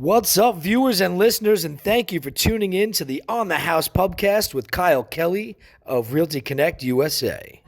What's up, viewers and listeners, and thank you for tuning in to the On the House Pubcast with Kyle Kelly of Realty Connect USA.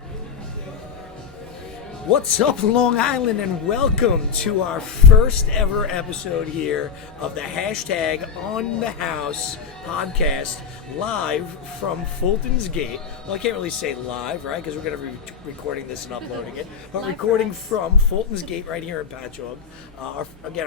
What's up, Long Island, and welcome to our first ever episode here of the hashtag On the House podcast, live from Fulton's Gate. Well, I can't really say live, right, because we're going to be recording this and uploading it, but recording from Fulton's Gate right here in Patchogue. Our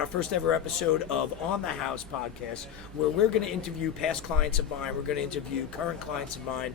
first ever episode of On the House podcast, where we're going to interview past clients of mine, we're going to interview current clients of mine,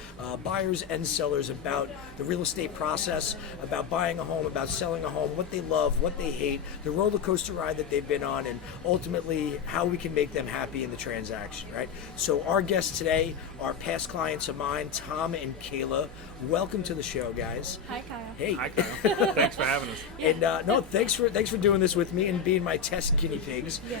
buyers and sellers about the real estate process, about buying a home, about selling a home, what they love, what they hate, the roller coaster ride that they've been on, and ultimately how we can make them happy in the transaction, right? So our guests today are past clients of mine, Tom and Kayla. Welcome to the show, guys. Hi, Kyle. Hey. Hi, Kyle. Thanks for having us. And no, thanks for doing this with me and being my test guinea pigs. Yes.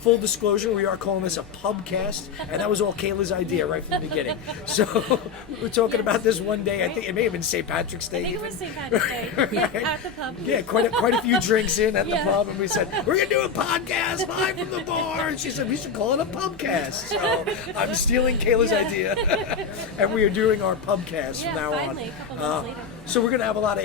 Full disclosure, we are calling this a pubcast, and that was all Kayla's idea right from the beginning. So we were talking about this one day. I think it may have been St. Patrick's Day. I think it was St. Patrick's Day. Yeah, at the pub. Yeah, quite a few drinks in at the Yeah. pub, and we said, we're going to do a podcast live from the bar. And she said, we should call it a pubcast. So I'm stealing Kayla's idea, and we are doing our pubcast from now finally, on. a couple months later. So we're going to have a lot of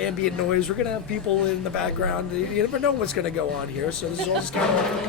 ambient noise. We're going to have people in the background. You never know what's going to go on here, so this is all just kind of off the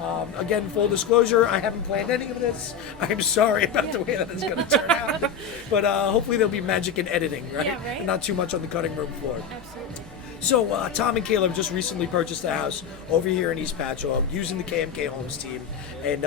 cuff. Again, full disclosure, I haven't planned any of this. I'm sorry about the way that it's going to turn out. But hopefully there'll be magic in editing, right? Yeah, right. And not too much on the cutting room floor. Absolutely. So Tom and Caleb just recently purchased a house over here in East Patchogue using the KMK Homes team, and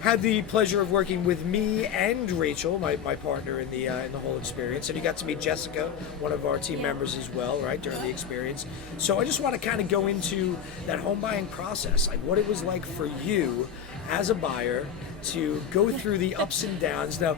had the pleasure of working with me and Rachel, my partner in the whole experience, and you got to meet Jessica, one of our team members as well, right, during the experience. So I just want to kind of go into that home buying process, like what it was like for you as a buyer to go through the ups and downs. Now,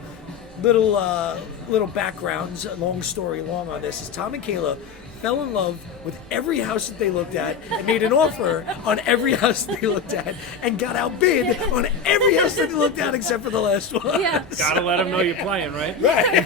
little backgrounds, long story long on this is Tom and Kayla fell in love with every house that they looked at and made an offer on every house they looked at and got outbid on every house that they looked at except for the last one. Yeah. Gotta let them know you're playing, right? Right.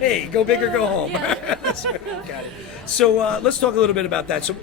Hey, go big or go home. Yeah. Got it. So let's talk a little bit about that. So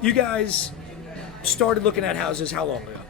you guys started looking at houses how long ago?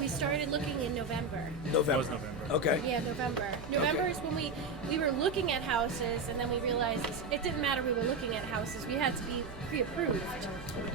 We started looking in November. November. That was November. Okay. Yeah, November. November is when we were looking at houses, and then we realized it didn't matter we were looking at houses. We had to be pre-approved.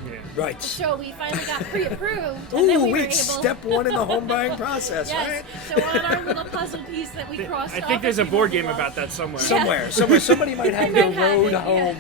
Yeah. Right. So we finally got pre-approved, and then we were able. Step one in the home buying process, Yes. right? So on our little puzzle piece that we crossed I off. think there's a as we board went game along. about that somewhere. Somewhere. Somebody might have They their might have road it, yeah. home.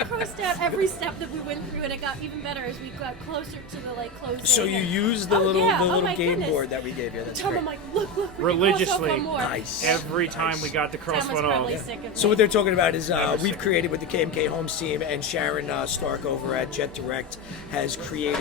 I crossed out every step that we went through, and it got even better as we got closer to the closing. So you and- used the Oh, little yeah. the Oh, little my game goodness. board that we gave you. That's Tom, great. I'm like, look, we Religiously. crossed off one more. Nice. Every time we got the cross Tom was one off. probably sick of So me. what they're talking about is Never we've sick. created with the KMK Homes team, and Sharon Stark over at Jet Direct has created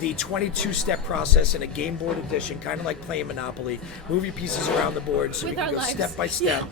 the 22-step process in a game board edition, kind of like playing Monopoly. Move your pieces around the board so With we can our go lives. step by step,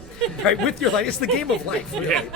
right? With your life, it's the game of life, really.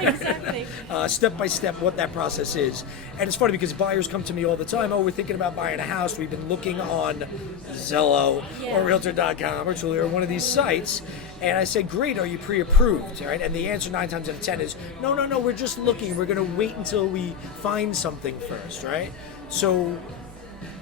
Exactly. Step by step what that process is. And it's funny because buyers come to me all the time, oh, we're thinking about buying a house. We've been looking on Zillow Yeah. or Realtor.com or Trulia or one of these sites. And I say, great, are you pre-approved? Right? And the answer 9 times out of 10 is, no, we're just looking. We're going to wait until we find something first, right? So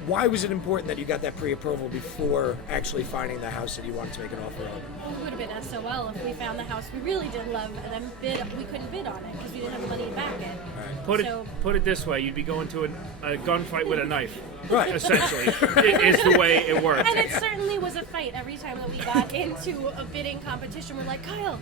why was it important that you got that pre-approval before actually finding the house that you wanted to make an offer on? It would have been SOL if we found the house we really did love and then we couldn't bid on it because we didn't have the money to back it. So- Put it this way: you'd be going to a gunfight with a knife. Right. Essentially, is the way it works. And it certainly was a fight every time that we got into a bidding competition. We're like, Kyle,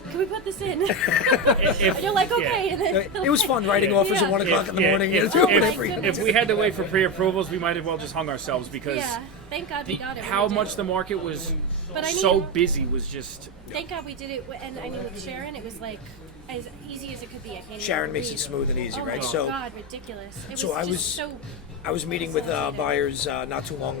can we put this in? And you're like, okay. And then It was fun writing offers at 1 o'clock in the morning. If, Oh my if- goodness. if we had to wait for pre-approvals, we might as well just hung ourselves because Yeah, thank God we got it. when how we much did. the market was But I so mean- busy was just. Thank God we did it, and I mean with Sharon, it was like as easy as it could be. I can't even Sharon makes it believe smooth and easy, Oh right? my So- God, ridiculous! It So was I just was- so. I was meeting with buyers not too long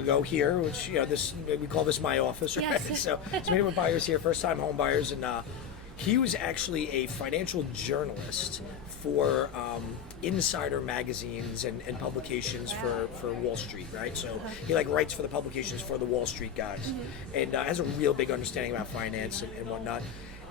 ago here, which this we call this my office, right? Yes. So I was meeting with buyers here, first-time home buyers, and he was actually a financial journalist for insider magazines and publications for Wall Street, right? So he writes for the publications for the Wall Street guys, and has a real big understanding about finance and whatnot.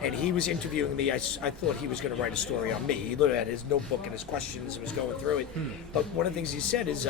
And he was interviewing me. I thought he was going to write a story on me. He looked at his notebook and his questions and was going through it. But one of the things he said is,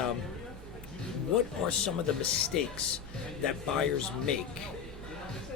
what are some of the mistakes that buyers make,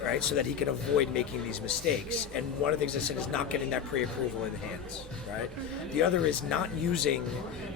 right, so that he can avoid making these mistakes. And one of the things I said is not getting that pre-approval in hands, right? The other is not using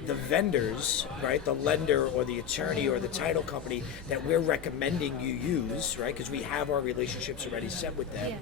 the vendors, right, the lender or the attorney or the title company that we're recommending you use, right, because we have our relationships already set with them.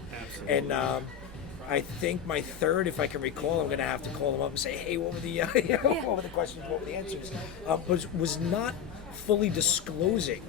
Yeah. And I think my third, if I can recall, I'm going to have to call them up and say, hey, what were the what were the questions, what were the answers? Was not fully disclosing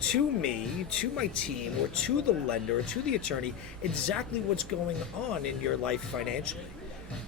to me, to my team, or to the lender, or to the attorney, exactly what's going on in your life financially,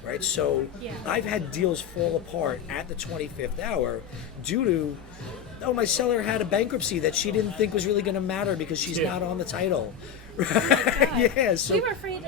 right? So I've had deals fall apart at the 25th hour due to, my seller had a bankruptcy that she didn't think was really going to matter because she's not on the title. Yeah, so we were afraid.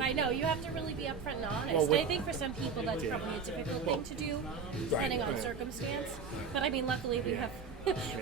I know you have to really be upfront and honest. I think for some people that's probably a difficult thing to do, depending on circumstance. But I mean, luckily we have.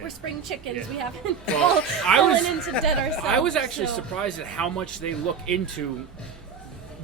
We're spring chickens. We haven't fallen into debt ourselves. I was actually surprised at how much they look into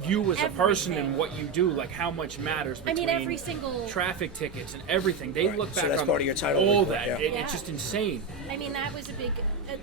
you as a person and what you do, like how much matters between every single traffic tickets and everything. They look back that's on part of your title all report, that. It's just insane. I mean, that was a big.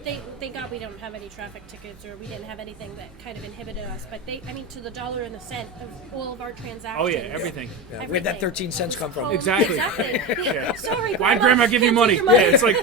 Thank God we don't have any traffic tickets, or we didn't have anything that kind of inhibited us. But to the dollar and the cent of all of our transactions. Oh yeah, everything. Yeah. Where'd that 13 cents come from? Exactly. Yeah. Sorry, why'd Grandma give you money? Yeah, it's like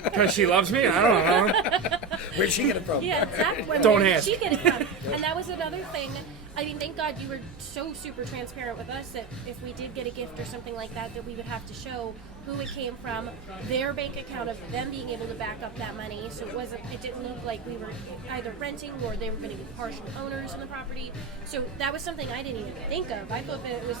because she loves me. I don't know. Where'd she get it from? Yeah, exactly. Don't Where ask. did she get it from? And that was another thing. I mean, thank God you were so super transparent with us that if we did get a gift or something like that, that we would have to show who it came from, their bank account of them being able to back up that money. So it didn't look like we were either renting or they were going to be partial owners in the property. So that was something I didn't even think of. I thought that it was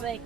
like,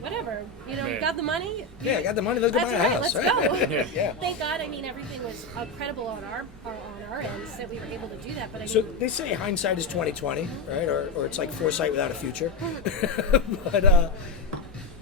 whatever, you got the money? Yeah, I got the money, let's go buy a house. Let's go. Yeah. Thank God, everything was credible on our ends that we were able to do that. But so they say hindsight is 20/20, right? Or it's like foresight without a future. But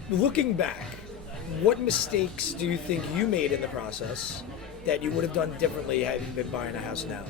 looking back, what mistakes do you think you made in the process that you would have done differently had you been buying a house now?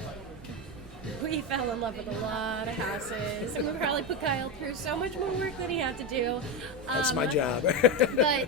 We fell in love with a lot of houses, and we probably put Kyle through so much more work than he had to do. That's my job. But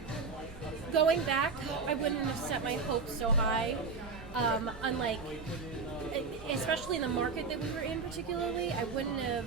going back, I wouldn't have set my hopes so high. Unlike, especially in the market that we were in particularly, I wouldn't have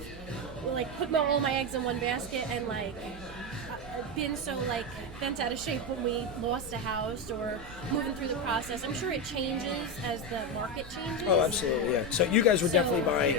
put all my eggs in one basket and been so bent out of shape when we lost a house or moving through the process. I'm sure it changes as the market changes. Oh, absolutely, yeah. So you guys were definitely buying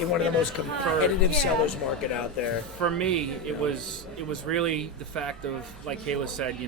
in one of the most competitive sellers market out there. For me, it was really the fact of, like Kayla said,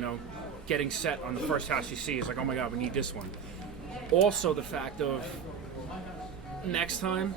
getting set on the first house you see is like, oh my God, we need this one. Also the fact of next time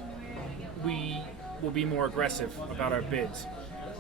we will be more aggressive about our bids.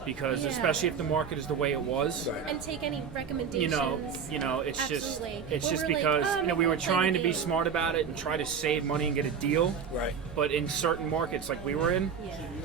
Because especially if the market is the way it was, and take any recommendations. It's Absolutely. just because we were trying to be smart about it and try to save money and get a deal. Right. But in certain markets like we were in,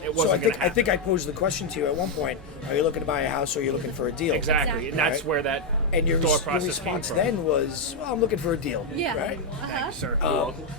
it So wasn't. I think I posed the question to you at one point: are you looking to buy a house or are you looking for a deal? Exactly. And that's where that thought process response came from. then was, well, I'm looking for a deal. Yeah. Right. Thank you, sir.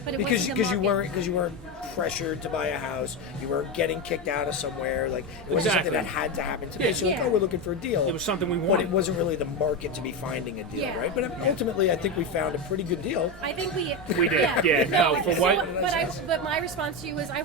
But it because wasn't you weren't pressured to buy a house, you weren't getting kicked out of somewhere. It wasn't something that had to happen today. So we're looking for a deal. It was something we wanted. But it wasn't really the market to be finding a deal, right? But ultimately, I think we found a pretty good deal. I think we did. But my response to you was, I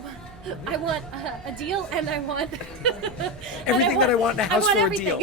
want a deal, and I want everything that I want in a house for a deal.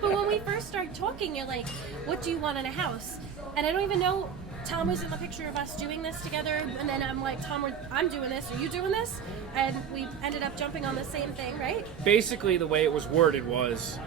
But when we first started talking, you're like, what do you want in a house? And I don't even know. Tom was in the picture of us doing this together, and then I'm like, Tom, I'm doing this, are you doing this? And we ended up jumping on the same thing, right? Basically, the way it was worded was,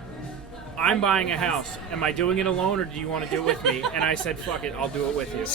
I'm buying a house. Am I doing it alone, or do you want to do it with me? And I said, fuck it, I'll do it with you.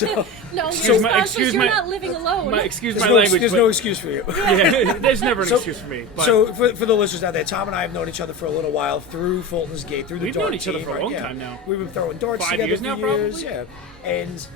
No, your response was, you're not living alone. Excuse my language. There's no excuse for you. Yeah, there's never an excuse for me. But so for the listeners out there, Tom and I have known each other for a little while through Fulton's Gate, through the we've dart known each other team, for a long time now. We've been throwing darts 5 together years for now, years. probably? Yeah. And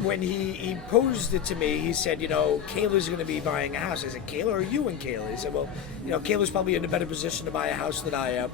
when he posed it to me, he said, Kayla's going to be buying a house. I said, Kayla, or you and Kayla? He said, well, Kayla's probably in a better position to buy a house than I am.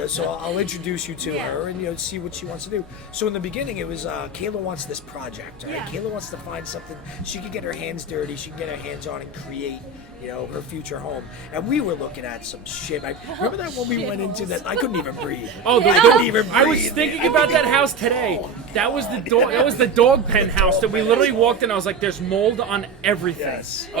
So I'll introduce you to her and, see what she wants to do. So in the beginning, it was Kayla wants this project, right? Kayla wants to find something she can get her hands dirty, she can get her hands on and create, her future home, and we were looking at some shit. Remember that when we went into that? I couldn't even breathe. Oh, I couldn't even breathe. I was thinking about that house today. That was the dog. That was the dog pen house that we literally walked in. I was like, "There's mold on everything." Yes. I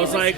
was like,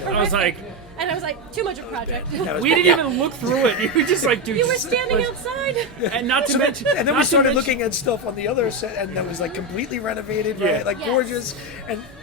and I was like, too much of a project. we didn't even look through it. You were just like, dude. You were standing outside. And not to mention, and then we started looking at stuff on the other set, and that was like completely renovated, right? Like gorgeous,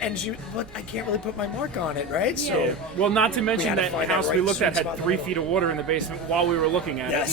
and she, but I can't really put my mark on it, right? Yeah. So, well, not to mention had to that find house that we right looked at sweet had spot 3 in the feet of water in the basement while we were looking at it.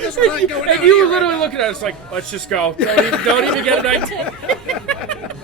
There's a line going And out you here were literally right looking at us like, let's just go. Don't even get an idea.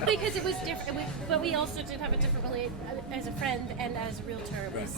Because it was different, but we also did have a different relationship as a friend and as a realtor. It was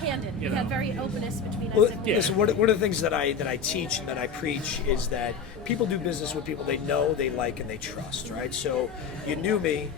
candid. We had very openness between us. Well, And listen, one of the things that I teach and that I preach is that people do business with people they know, they like, and they trust, right? So you knew me.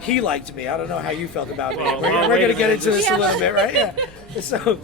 He liked me. I don't know how you felt about me. Well, We're going to get into this Yeah. a little bit, right? Yeah. So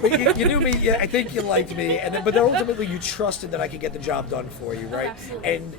but you knew me. Yeah, I think you liked me, and then, but then ultimately you trusted that I could get the job done for you, right? absolutely. And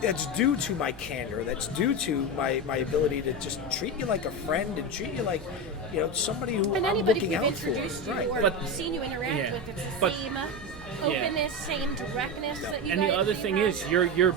that's due to my candor. That's due to my ability to just treat you like a friend and treat you like somebody who And I'm anybody looking we've out for. introduced you Right. or But- seen you interact Yeah. with, it's the But- same openness, same directness that you And guys the other do thing have. is, you're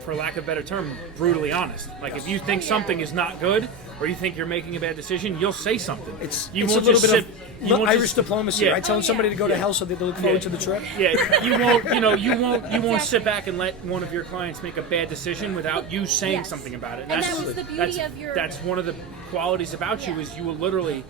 for lack of a better term, brutally honest. Like if you think something is not good, or you think you're making a bad decision, you'll say something. It's You a won't little just bit sit. of You won't Irish just, diplomacy, yeah. right? Telling somebody to go to hell so they look forward to the trip. Yeah, you won't sit back and let one of your clients make a bad decision without you saying Yes. something about it. And that was the beauty of your- That's one of the qualities about you is you will literally.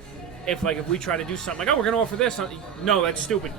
If we try to do something like, oh, we're going to offer this, no, that's stupid.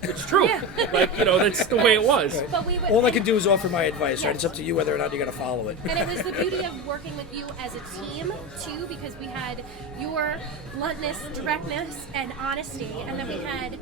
It's true. Yeah. That's the way it was. But we would, All I can do is offer my advice, right? Yes. It's up to you whether or not you're going to follow it. And it was the beauty of working with you as a team, too, because we had your bluntness, directness, and honesty, and then we had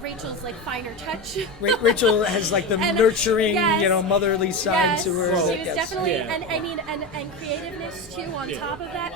Rachel's, finer touch. Rachel has like the And- nurturing, yes. Motherly side Yes, to her. she was Yes. definitely, Yeah. and I mean, and creativeness, too, on top of that,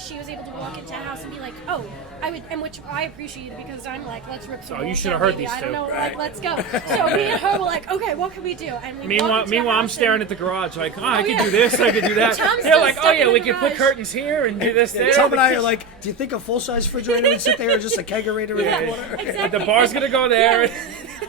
she was able to walk into a house and be like, oh, I would, and which I appreciated because I'm like, let's rip some Oh, you walls should have down, heard baby. these I don't two. know, Right. let's go. So me and her were like, okay, what can we do? And we Meanwhile, I'm staring at the garage like, I could yeah. do this, I could do that. Tom's They're still like, oh stuck yeah, in we the could put garage. curtains here and do this there. Tom and I are like, do you think a full-size refrigerator would sit there or just a kegerator in the corner? Exactly. The bar's gonna go there. Yeah.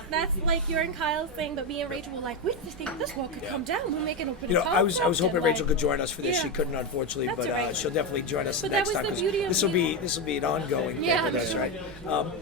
That's like your and Kyle's thing, but me and Rachel were like, we think this wall could come down. We'll make it open. I was hoping concept, Rachel like- could join us for this. Yeah. She couldn't, unfortunately, That's but all right. she'll definitely join us But next that was time. the 'Cause beauty of this will you. be an ongoing thing Yeah, with I'm us, sure. right?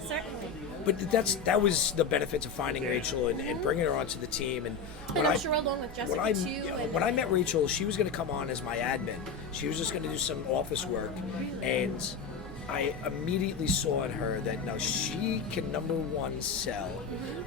Certainly. But that was the benefits of finding Rachel and bringing her onto the team. And And I'm sure along with Jessica too. when I met Rachel, she was going to come on as my admin. She was just going to do some office work, and I immediately saw in her that no, she can number one sell,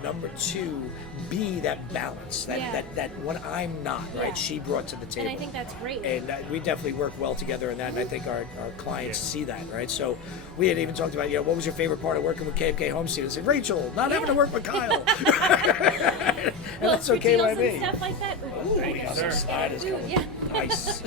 number two be that balance that when I'm not right, Yeah. she brought to the table. And I think that's great. And we definitely work well together in that, and I think our clients see that, right? So we had even talked about, what was your favorite part of working with KMK Homestead? And said, Rachel, not having to work with Kyle. And well, that's for okay deals by me. and stuff like that. Ooh, Thank you, sir. Slide is coming. Yeah. Nice.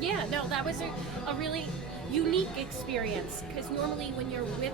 Yeah, no, that was a really unique experience because normally when you're with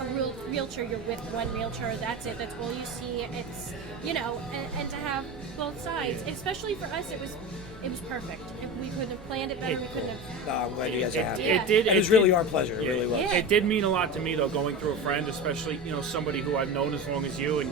a realtor, you're with one realtor, that's it, that's all you see. It's, and to have both sides, especially for us, it was perfect. We couldn't have planned it better, we couldn't have. No, I'm glad you guys are happy. Yeah. It did. It was really our pleasure. It really was. Yeah. It did mean a lot to me though, going through a friend, especially somebody who I've known as long as you, and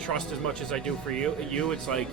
trust as much as I do for you. It's like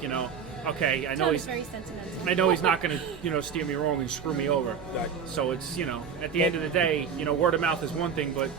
okay, I know Tom's he's very sentimental. I know he's not going to steer me wrong and screw me over. Right. So it's at the end of the day, word of mouth is one thing, but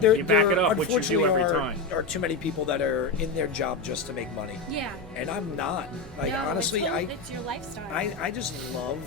There, you back it up, which you do unfortunately, every time. are too many people that are in their job just to make money. Yeah. And I'm not. Like, No, honestly, it's your lifestyle. I just love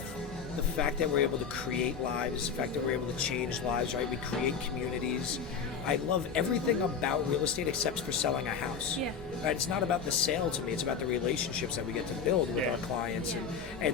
the fact that we're able to create lives, the fact that we're able to change lives, right? We create communities. I love everything about real estate except for selling a house. Yeah. Right? It's not about the sale to me. It's about the relationships that we get to build with Yeah. our clients. Yeah.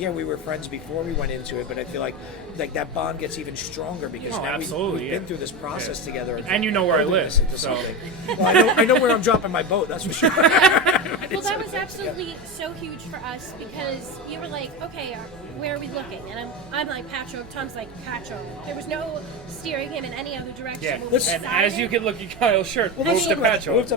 And we were friends before we went into it, but I feel like that bond gets even stronger because Oh, now absolutely, we've yeah. been through this process Yeah. together. And you know where I building live, this into so. something. Well, I know where I'm dropping my boat, that's for sure. Well, that was absolutely so huge for us because you were like, okay, where are we looking? And I'm like, Patcho. Tom's like, Patcho. There was no steering him in any other direction. Yeah. When we And as you decided, can look at Kyle's shirt, move to Move Patcho. to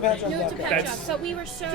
Patcho. moved to Patcho. That's So we were so.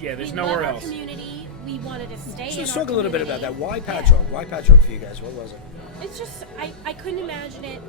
Yeah, there's we nowhere love else. Our community. we wanted to stay. So let's in our talk a little bit about community. that. Why Yeah. Patchogue? Why Patchogue for you guys? What was it? It's just I couldn't imagine it.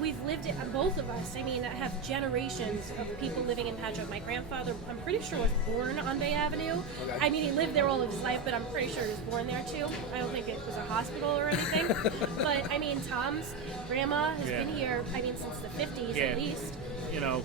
We've lived it, both of us. I mean, I have generations of people living in Patchogue. My grandfather, I'm pretty sure, was born on Bay Avenue. Okay. I mean, he lived there all of his life, but I'm pretty sure he was born there too. I don't think it was a hospital or anything. But I mean, Tom's grandma has been here, I mean, since the 50s Yeah. at least. You know,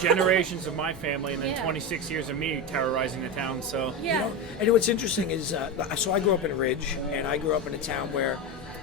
generations of my family, and then Yeah. 26 years of me terrorizing the town. So Yeah. And what's interesting is, so I grew up in Ridge, and I grew up in a town where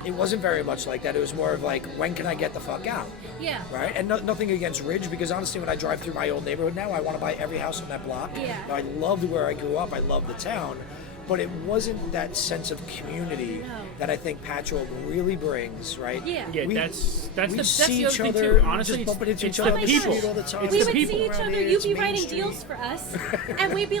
it wasn't very much like that. It was more of like, when can I get the fuck out? Yeah. Right? And nothing against Ridge, because honestly, when I drive through my old neighborhood now, I want to buy every house on that block. Yeah. I loved where I grew up. I loved the town. But it wasn't that sense of community No. that I think Patchogue really brings, right? Yeah. yeah, We- that's we the see other each thing other, too. Honestly, just bumping into it's each other the on the people. street all the time. It's We the would people see each around other, here. you'd It's be Main writing Street. deals for us, and we'd be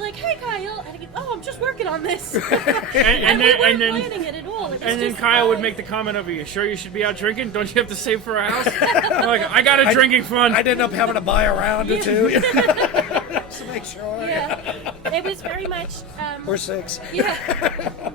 like, hey Kyle, and I'd go, oh, I'm just working on this. and And we then weren't and then planning it at all. It was and then just Kyle would fun. make the comment of, "Are you sure you should be out drinking? Don't you have to save for a house?" I'm like, I got a drinking fund. I'd end up having to buy a round or two. Just to make sure. Yeah, it was very much. Or 6. Yeah,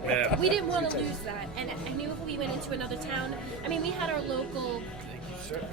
Yeah. we didn't want to lose that, and I knew if we went into another town. I mean, we had our local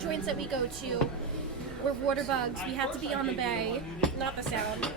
joints that we go to. We're water bugs. We had to be on the bay, not the sound.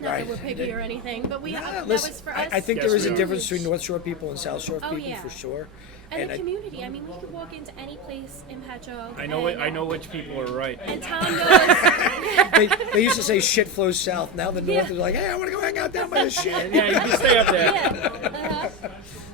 Not Right. that we're piggy or anything, but we that Listen, was for us. I think Yes, there is a we are. difference between North Shore people and South Shore Oh, people yeah. for sure. and the I- community. I mean, we could walk into any place in Patchogue. I know I know which people are right. And Tom knows. they used to say shit flows south. Now the North Yeah. is like, hey, I want to go hang out down by the shit. Yeah, you can stay up there. Yeah.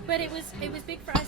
But it was big for us.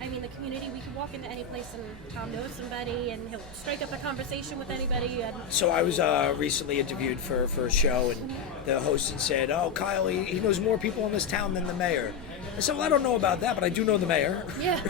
I mean, the community. We could walk into any place and Tom knows somebody, and he'll strike up a conversation with anybody. And So I was recently interviewed for a show, and the host had said, oh, Kyle, he knows more people in this town than the mayor. I said, well, I don't know about that, but I do know the mayor. yeah.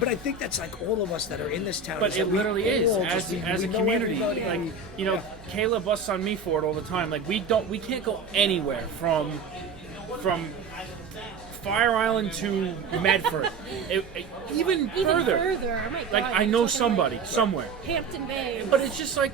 But I think that's like all of us that are in this town. But is it that we literally is all as, just- we as a know community. everybody. Like, you know, Kayla busts on me for it all the time. Like, we can't go anywhere from Fire Island to Medford. Even further. Oh my God. Like, I you're know talking somebody like somewhere. Hampton Bay. But it's just like,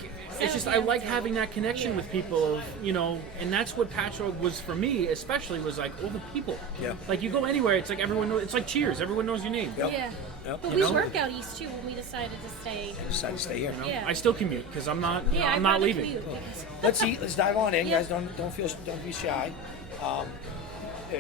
I like having that connection with people, of, you know, and that's what Patchogue was for me, especially, was like all the people. Yeah. Like, you go anywhere, it's like everyone knows, it's like Cheers, everyone knows your name. Yep. Yeah. Yep. But You we know? work out east too when we decided to stay. I decided to stay here. Yeah. I still commute because I'm not, Yeah, I'm I'd not rather leaving. commute because- Let's eat. Let's dive on in, Yeah. guys. Don't be shy.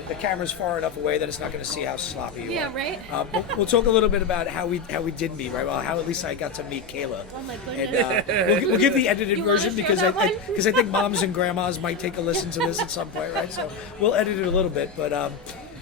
The camera's far enough away that it's not going to see how sloppy you are. Yeah, right? But we'll talk a little bit about how we did meet, right? Well, how at least I got to meet Kayla. Oh my And goodness. we'll give the edited You wanna version share because that one? because I think moms and grandmas might take a listen to this at some point, right? So we'll edit it a little bit. But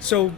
so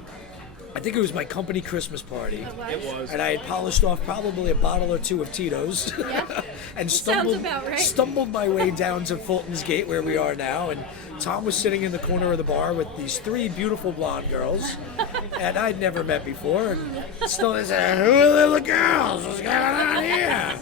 I think it was my company Christmas party. It was. And I had polished off probably a bottle or two of Tito's, Yeah. and Sounds about right. stumbled my way down to Fulton's Gate where we are now. And Tom was sitting in the corner of the bar with these 3 beautiful blonde girls, and I'd never met before. And still said, "Who are the little girls? What's going on here?"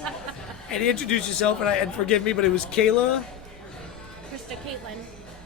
And he introduced himself, and forgive me, but it was Kayla, Caitlin.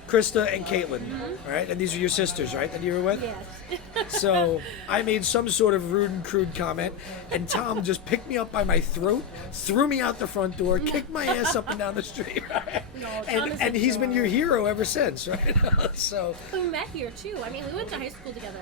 Krista, and Caitlin, right? And these are your sisters, right? That you were with. Yes. So I made some sort of rude and crude comment, and Tom just picked me up by my throat, threw me out the front door, kicked my ass up and down the street, right? No, Tom is and he's been your adorable. hero ever since, right? So We met here too. I mean, we went to high school together,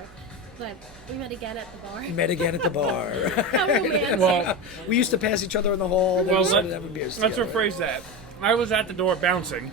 but we met again at the bar. we met again at the bar. How romantic. Well, We used to pass each other in the hall. Well, having beers let's together. rephrase that. I was at the door bouncing,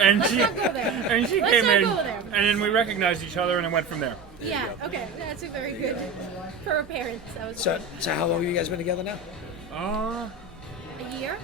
and she not go there. and she Let's came not in, go there. and then we recognized each other, and it went from there. Yeah, okay. That's a very good for a parent. That was So how long have you guys been together now? a year.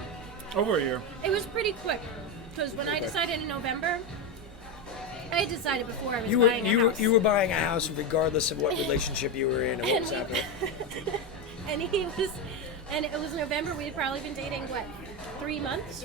Over a year. It was pretty quick because when I decided in November, I had decided before I was buying a house. You were buying a house regardless of what relationship you were in or what was happening. and it was November. We had probably been dating 4 months.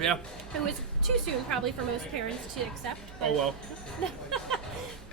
Yeah. It was too soon probably for most parents to accept. But Oh well.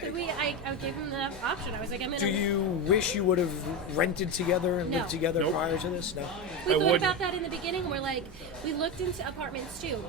But I gave him the option. I was like, I'm in. Do you wish you would have rented together and No. lived together Nope. prior to this? No. We I thought would. about that in the beginning. We looked into apartments too.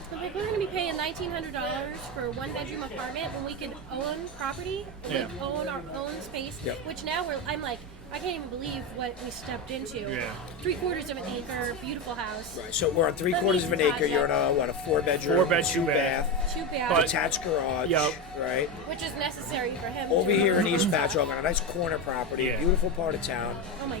I'm like, we're going to be paying $1,900 for a 1-bedroom apartment when we could own property, Yeah. own our own space. Yep. Which now I'm like, I can't even believe what we stepped into. Yeah. 3/4 of an acre, beautiful house. Right. So we're on 3/4 of an acre. You're in a 4-bedroom, 4-bed, 2-bath, 2 baths, attached garage. Yep. Right. which is necessary for him. Over to here in East Patchogue on a nice corner property, Yeah. beautiful part of town. Oh my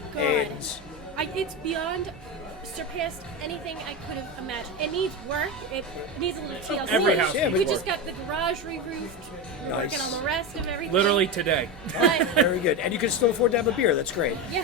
god. And It's beyond surpassed anything I could have imagined. It needs work. It needs a little TLC. Every house Yeah, we needs just work. got the garage re-roofed. We're Nice. working on the rest of everything. Literally today. But, very good. And you can still afford to have a beer. That's great. yeah.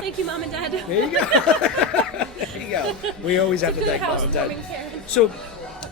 Thank you, Mom and Dad. There you go. There you go. We always have to Good thank Mom and Dad. housewarming parents. So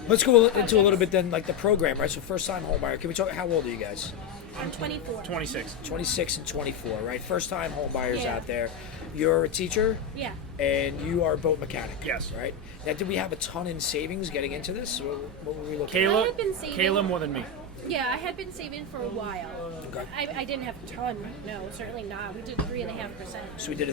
let's go into a little bit then, like the program, right? So first time home buyer. Can we talk? How old are you guys? I'm 24. 26. 26 and 24, right? First time home buyers Yeah. out there. You're a teacher Yeah. and you are a boat mechanic. Yes. Right. Now, did we have a ton in savings getting into this? What were we looking Kayla, I had been saving- Kayla more than me. Yeah, I had been saving for a while. Okay. I didn't have a ton. No, certainly not. We did 3.5%. So we did a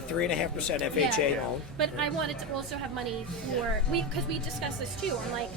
3.5% FHA Yeah. loan. But I wanted to also have money for because we discussed this too. I'm like,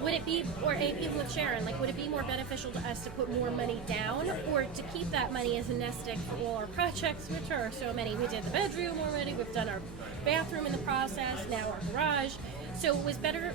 would it be, or even with Sharon, like, would it be more beneficial to us to put more money down, or to keep that money as a nest egg for all our projects, which are so many? We did the bedroom already. We've done our bathroom in the process. Now our garage. So it was better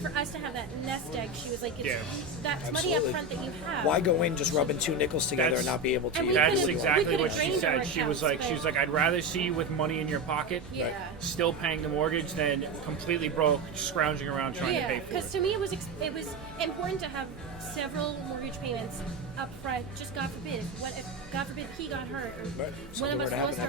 for us to have that nest egg. She was like, it's, Yeah. that's money up Absolutely. front that you have. Why go in just rubbing 2 nickels together That's- and not be able to? And we use That's could've- it? we exactly could've what she drained our said. She was accounts, like, but- I'd rather see you with money in your pocket, Yeah. still paying the mortgage, than completely broke, scrounging around trying to Yeah, pay for because it. to me it was important to have several mortgage payments up front. Just God forbid, what if God forbid he got hurt or Right. one Something of were us to lost happen, our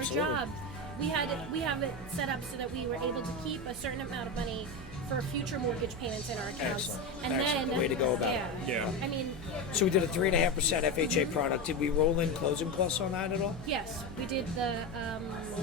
absolutely. job. We have it set up so that we were able to keep a certain amount of money for future mortgage payments in our accounts. Excellent. And Excellent. then Way to go about it. Yeah. I mean, So we did a 3.5% FHA product. Did we roll in closing costs on that at all? yes, we did the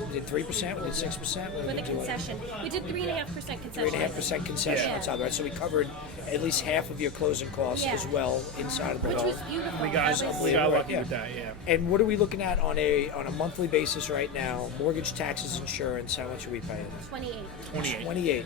We did 3%. We did 6%. What did with we a do? concession. We did 3.5% concession. 3.5% concession Yeah. on top of it. So we covered at least half of your closing costs Yeah. as well inside of the Which home. was beautiful. We got, That was- we unbelievable. got lucky Yeah. with that, yeah. And what are we looking at on a monthly basis right now? Mortgage, taxes, insurance. How much are we paying? 28. 28. 28.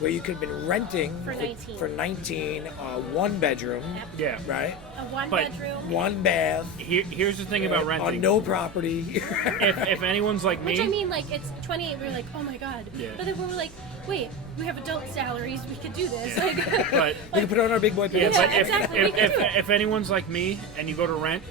Where you could have been renting For 19. for 19, 1 bedroom, Yeah. right? A one But- bedroom. 1 bath Here's the thing about on renting. no property. If anyone's like me, Which I mean, like, it's 28. We were like, oh my god. Yeah. But then we were like, wait, we have adult salaries. We could do this. Yeah. Like, but we can put it on our big boy yeah, pants. but exactly, we can do it. if anyone's like me and you go to rent,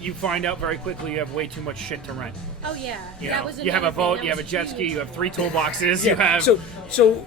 you find out very quickly you have way too much shit to rent. oh yeah. You that know, was you have a another thing. boat, That you have a was jet ski, huge. you have 3 toolboxes, Yeah. you have So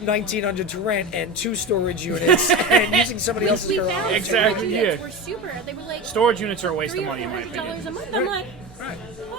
1,900 to rent and 2 storage units and using somebody else's We garage. found Exactly, storage units yeah. were super. They were like storage units are a waste $300 of money in my or $400 opinion. a month. I'm like, Right.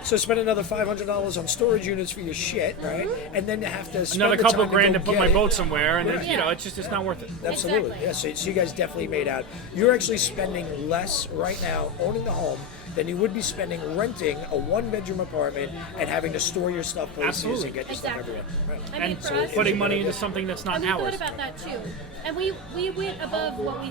So spend another $500 on storage units for your shit, right? And then you have to spend Another the couple time grand to go put get my it. boat somewhere, and then, Yeah. you know, it's not worth it. Absolutely. Exactly. Yeah, so you guys definitely made out. You're actually spending less right now owning the home than you would be spending renting a 1-bedroom apartment and having to store your stuff places Absolutely. and get your stuff Exactly. everywhere. Right. I mean, And for us, putting money into something that's not and we ours. thought about that too. And we went above what we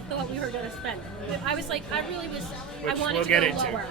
thought we were going to spend. I was like, I Which wanted we'll to get go into. lower.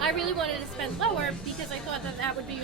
I really wanted to spend lower because I thought that would be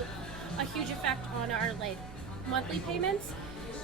a huge effect on our like monthly payments.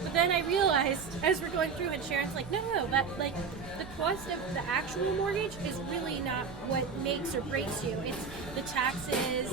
But then I realized as we're going through, and Sharon's like, no, that like the cost of the actual mortgage is really not what makes or breaks you. It's the taxes,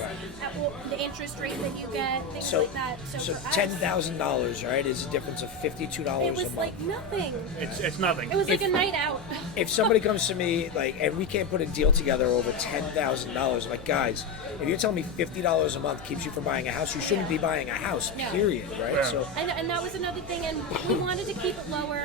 the interest rate that you get, things So, like that. So for us, $10,000, right, is a difference of $52 it a was month. like nothing. It's nothing. It was like If- a night out. If somebody comes to me like, and we can't put a deal together over $10,000, like, guys, if you're telling me $50 a month keeps you from buying a house, you shouldn't be buying a house. No. Period. Right. Yeah. So And that was another thing, and we wanted to keep it lower,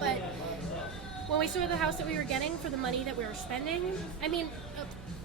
but when we saw the house that we were getting for the money that we were spending, I mean,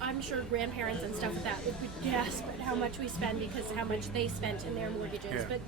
I'm sure grandparents and stuff like that would gasp at how much we spend because how much they spent in their mortgages. Yeah. But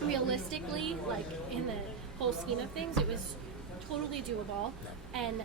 realistically, like in the whole scheme of things, it was totally doable, and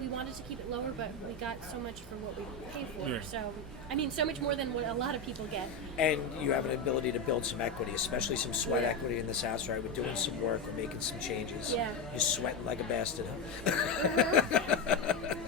we wanted to keep it lower, but we got so much for what we paid for. Yeah. So, I mean, so much more than what a lot of people get. and you have an ability to build some equity, especially some sweat equity in this house, right? We're doing some work, we're making some changes. Yeah. You're sweating like a bastard.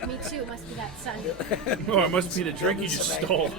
Me too. It must be that sun. Oh, it must be the drink you just stole.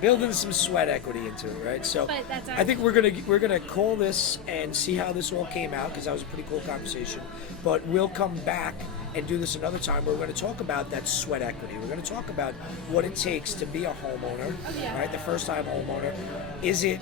Building some sweat equity into it, right? So But that's I think we're gonna call this and see how this all came out because that was a pretty cool conversation. But we'll come back and do this another time where we're going to talk about that sweat equity. We're going to talk about what it takes to be a homeowner, right? The first-time homeowner. Is it,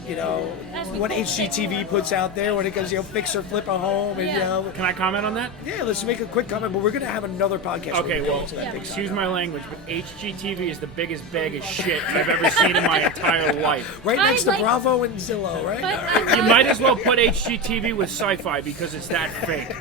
what HGTV puts out there when it goes, fix or flip a home, and Can I comment on that? Yeah, let's make a quick comment, but we're going to have another podcast. Okay, well, excuse my language, but HGTV is the biggest bag of shit I've ever seen in my entire life. Right next to Bravo and Zillow, right? You might as well put HGTV with sci-fi because it's that fake.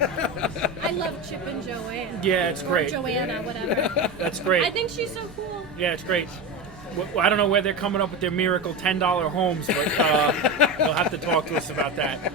I love Chip and Joanne. Yeah, it's great. Or Joanna, whatever. That's great. I think she's so cool. Yeah, it's great. I don't know where they're coming up with their miracle $10 homes, but they'll have to talk to us about that.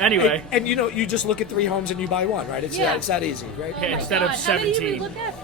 Anyway. And you just look at 3 homes and you buy one, right? It's that easy, right? Oh Yeah, instead of 17. How many did we look at?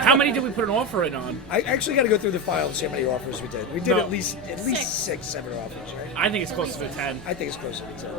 How many did we put an offer in on? I actually got to go through the file and see how many offers we did. We did No. at least 6, 7 offers, right? I think it's closer to 10. I think it's closer to 10.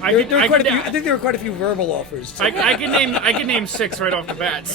I I think there were quite a few verbal offers. Too. I can name 6 right off the bat.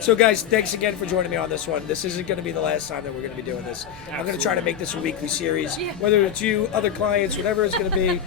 So guys, thanks again for joining me on this one. This isn't going to be the last time that we're going to be doing this. I'm going to try to make this a weekly series, whether it's you, other clients, whatever it's going to be.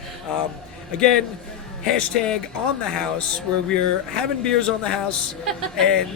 Again, hashtag on the house, where we're having beers on the house and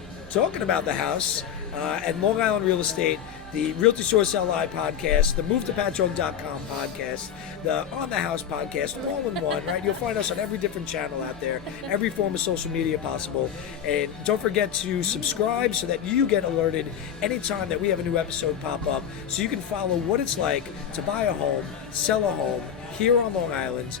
talking about the house and Long Island real estate. The Realty Source LI podcast, the MoveToPatron.com podcast, the On the House podcast, all in one, right? You'll find us on every different channel out there, every form of social media possible. And don't forget to subscribe so that you get alerted anytime that we have a new episode pop up, so you can follow what it's like to buy a home, sell a home, here on Long Island,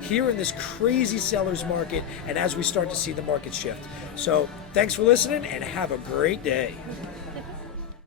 here in this crazy seller's market, and as we start to see the market shift. So thanks for listening, and have a great day.